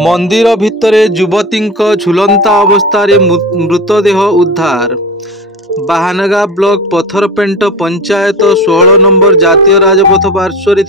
मंदिर भितरे युवतींक झुलंता अवस्था मृतदेह उद्धार। बाहानगा ब्लॉक पथरपेंट पंचायत 16 नंबर जातीय राजपथ पार्श्वर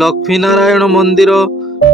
लक्ष्मीनारायण मंदिर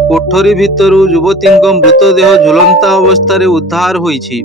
कोठरी भितर युवतींक मृतदेह झुलंता अवस्था उद्धार होईछि।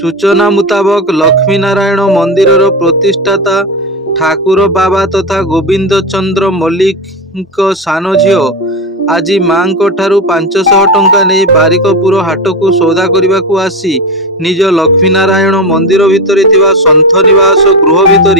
सूचना मुताबक लक्ष्मीनारायण मंदिर प्रतिष्ठाता ठाकुर बाबा तथा गोविंद चंद्र मल्लिक सान झील आज मां ठारू 500 टंका नहीं बारिकपुर हाट को सौदा करने को आसी निज लक्ष्मीनारायण मंदिर भितर सन्थ निवास गृह भितर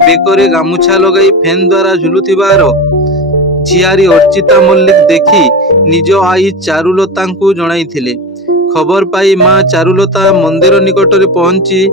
बेकरे गामुछा लगाई फैन द्वारा झुलुथिबार झियारी अर्चिता मल्लिक देखी निज आई चारुलता जणाइथिले। खबर पाई मां चारुलता मंदिर निकट में पहुंची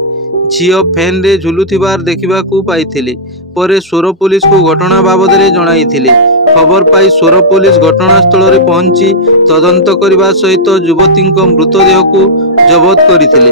झील फैन रे झुलुथिबार देखा पाइथिले। परे सोर पुलिस को घटना बाबद जणाइथिले। खबर पाई सोर पुलिस घटनास्थल में पहुंची तदंत करने सहित युवती मृतदेह को जबत करथिले।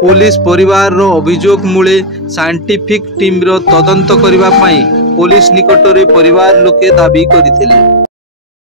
पुलिस परिवार रो अभियोग मूले साइंटिफिक टीम रो तदंत करने पुलिस निकट में परिवार लोके दाबी करथिले।